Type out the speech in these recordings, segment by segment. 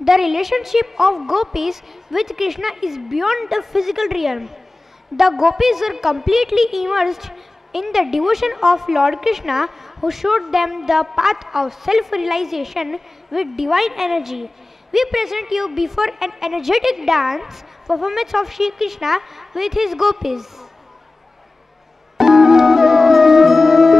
The relationship of gopis with Krishna is beyond the physical realm. The gopis are completely immersed in the devotion of Lord Krishna, who showed them the path of self-realization with divine energy. We present you before an energetic dance performance of Shri Krishna with his gopis.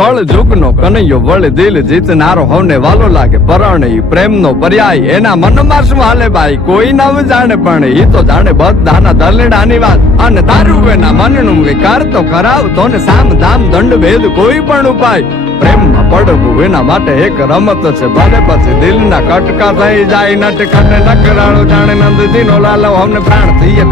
કળ જુગનો કનૈયો વળ દિલ જીતનારો હોને વાલો લાગે પરણ ઈ પ્રેમનો પર્યાય એના મનમાં શું હાલે ભાઈ કોઈ નવ જાણે પણ ઈ તો જાણે બધાના દલડાની વાત અને તારું એના મનનું વિકાર તો કરાવતો ને સામ ધામ દંડ ભેદ કોઈ પણ ઉપાય પ્રેમમાં પડવું એના માટે એક રમત છે ભલે પછી દિલના કટકા થઈ જાય નટખટ નકરાળો જાણે નંદજીનો લાલો અમને પ્રાણ થઈએ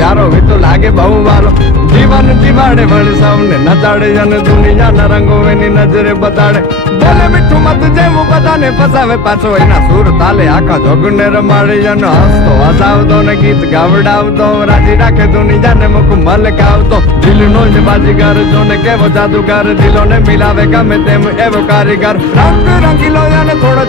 પ્યારો વીતો લાગે બહુ વાલો જીવન જીવાડે વળી સૌને નચાડે અને દુનિયાના રંગો એની નજરે બતાડે બોલે મીઠું મત જેવું બધાને ફસાવે પાછો એના સુર તાલે આખા જોગને રમાડી અને હસતો હસાવતો ને ગીત ગાવડાવતો રાજી રાખે દુનિયાને મુખ મલકાવતો દિલનો જ બાજીગર જોને કેવો જાદુગર દિલોને મિલાવે ગમે તેમ એવો કારીગર રંગ રંગીલો અને થોડો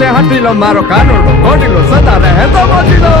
છે હટીલો મારો કાનુડો ઘોડીલો સદા રહે તો મોજીલો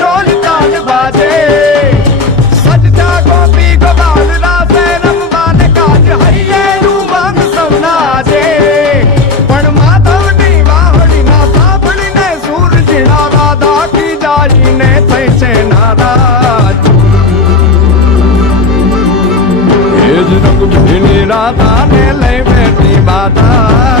રાધા ને લઈ બેઠી બાધા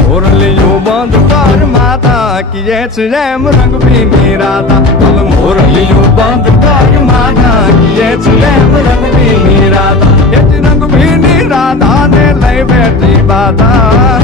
મોરલીયું બંધ કર માતા કીએ છે જેમ રંગ ભીની રાધા હવે મોરલીયું બંધ કર માતા કીએ છે જેમ રંગ ભીની રાધા એ જ રંગ ભીની રાધા ને લઈ બેઠી બાધા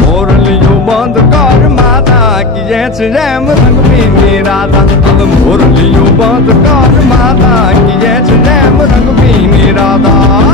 મોરલીયું બંધ કર માતા કીએ છે જેમ રંગ ભીની રાધા હવે મોરલીયું બંધ કર માતા કીએ છે જેમ રંગ ભીની રાધા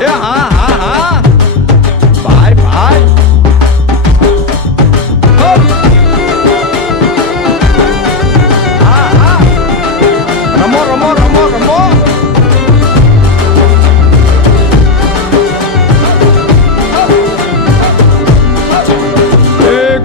એ હા હા હા ભાઈ ભાઈ હા હા રમો રમો રમો રમો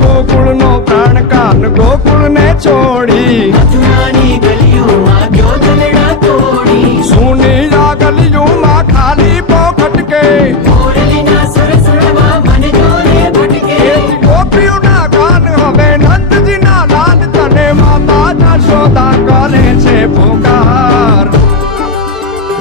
ગોકુળ નો પ્રાણ કાન ગોકુળ ને છોડી મથુરાની ગલીઓમાં ગયો દલડા તોડી સુની આ ગલીઓમાં ખાલી પોખટ કે મોરલીના સુર સુરમાં મન જોને ભટકે ગોપીઓના ગાન હવે નંદજીના લાલ તને માતા જશોદા કરે છે પુકાર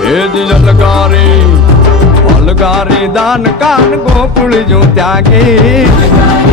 હે જલગારી અલગારી દાન કાન ગોકુળ જો ત્યાગી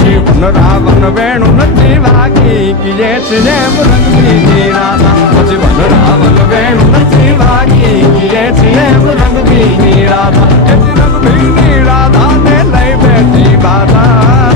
પછી વન રાવણ વેણુ નથી વાગી કીએ છે જેમ રંગબીની રાધા પછી વન રાવણ વેણુ નથી વાગી કીએ છે જેમ રંગબીની રાધા એ જ રંગબીની રાધા ને લઈ બેઠી બાધા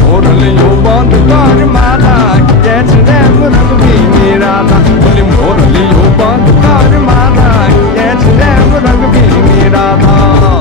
મોરલીયું બંધ કર માતા કીએ છે જેમ રંગબીની રાધા બોલી મોરલીયું બંધ કર માતા કીએ છે જેમ રંગબીની Radha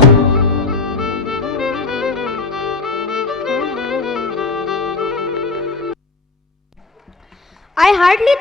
I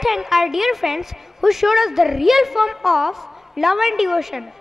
thank our dear friends who showed us the real form of love and devotion.